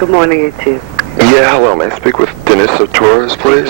Good morning, E.T. Yeah, hello. May I speak with Denisa Torres, please?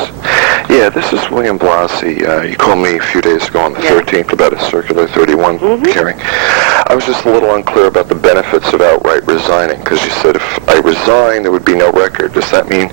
Yeah, this is William Blassie. You called me a few days ago on the 13th about a Circular 31 hearing. I was just a little unclear about the benefits of outright resigning, because you said if I resign, there would be no record. Does that mean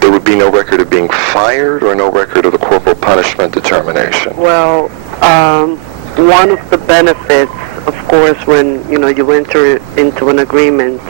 there would be no record of being fired or no record of the corporal punishment determination? Well, one of the benefits, of course, when you enter into an agreement,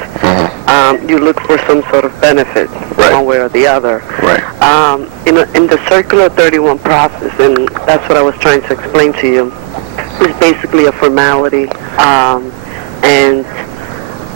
you look for some sort of benefit, one way or the other. Right. In the Circular 31 process, and that's what I was trying to explain to you, is basically a formality, and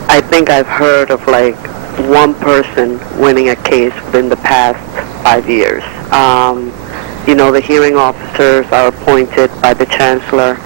I think I've heard of like one person winning a case within the past 5 years. The hearing officers are appointed by the chancellor.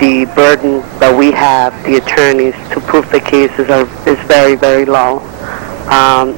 The burden that we have, the attorneys, to prove the cases is very, very low.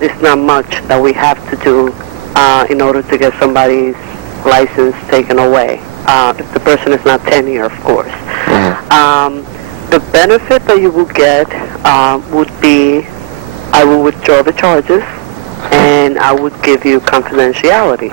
It's not much that we have to do in order to get somebody's license taken away, if the person is not tenure, of course. The benefit that you will get would be I will withdraw the charges and I would give you confidentiality.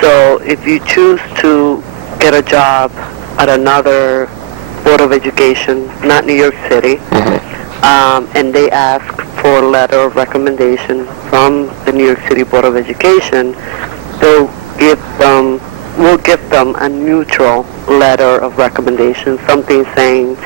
So if you choose to get a job at another Board of Education, not New York City, and they ask for a letter of recommendation from the New York City Board of Education, we'll give them a neutral letter of recommendation, something saying,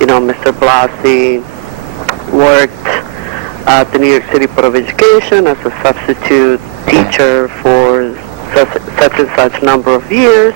Mr. Blassie worked at the New York City Board of Education as a substitute teacher for such and such number of years,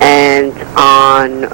and on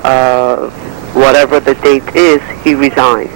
whatever the date is, he resigned.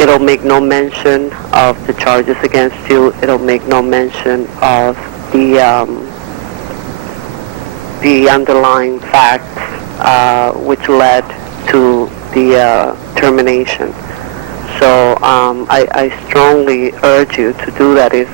It'll make no mention of the charges against you. It'll make no mention of the underlying facts which led to the termination. So I strongly urge you to do that if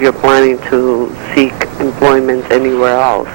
you're planning to seek employment anywhere else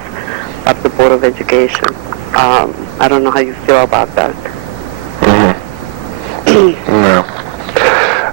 at the Board of Education. I don't know how you feel about that. No.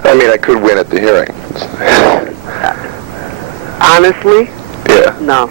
I mean, I could win at the hearing. Honestly? Yeah. No.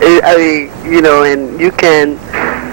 I mean, and you can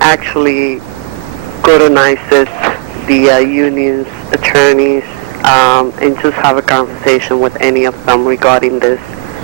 actually go to NYC, the union's attorneys, and just have a conversation with any of them regarding this,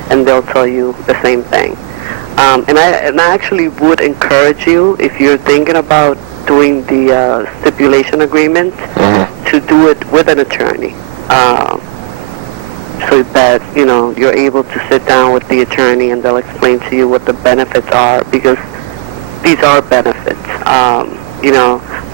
and they'll tell you the same thing. And I actually would encourage you, if you're thinking about doing the stipulation agreement, to do it with an attorney, so that you're able to sit down with the attorney and they'll explain to you what the benefits are, because these are benefits.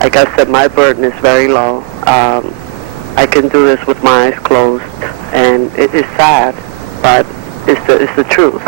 Like I said, my burden is very low. I can do this with my eyes closed, and it is sad, but it's the truth.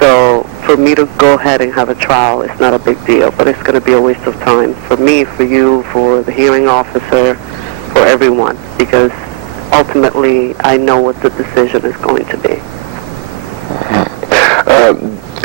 So for me to go ahead and have a trial is not a big deal, but it's going to be a waste of time for me, for you, for the hearing officer, for everyone, because ultimately I know what the decision is going to be.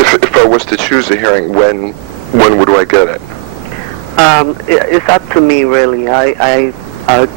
If I was to choose a hearing, when would I get it? It's up to me, really. I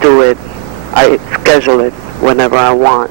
do it. I schedule it whenever I want.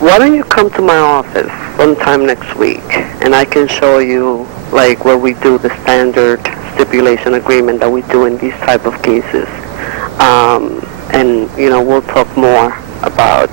Why don't you come to my office sometime next week, and I can show you like where we do the standard stipulation agreement that we do in these type of cases, and we'll talk more about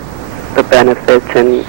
the benefits. And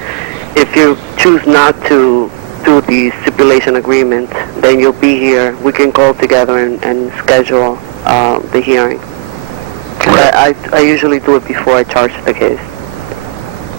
if you choose not to do the stipulation agreement, then you'll be here. We can call together and schedule the hearing. I usually do it before I charge the case.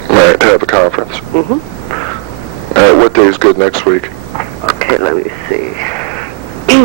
Right, to have a conference. What day is good next week? Okay, let me see. Let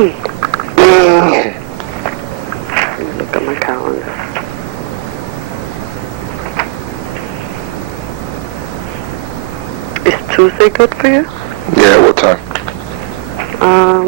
me look at my calendar. Is Tuesday good for you? Yeah, what time?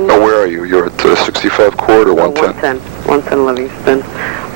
Where are you? You're at 65 Court or 110? 110 Livingston.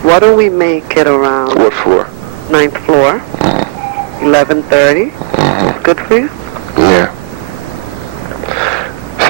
Why don't we make it around... What floor? 9th floor. 11:30. Good for you? Yeah.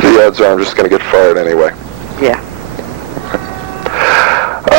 So the odds are I'm just going to get fired anyway. Yeah.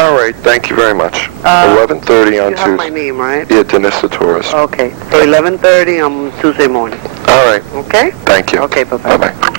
All right, thank you very much. 11:30 on You Tuesday. have my name, right? Yeah, Dennis Torres. Okay, so 11:30 on Tuesday morning. All right, Okay? thank you. Okay, bye-bye. Bye-bye.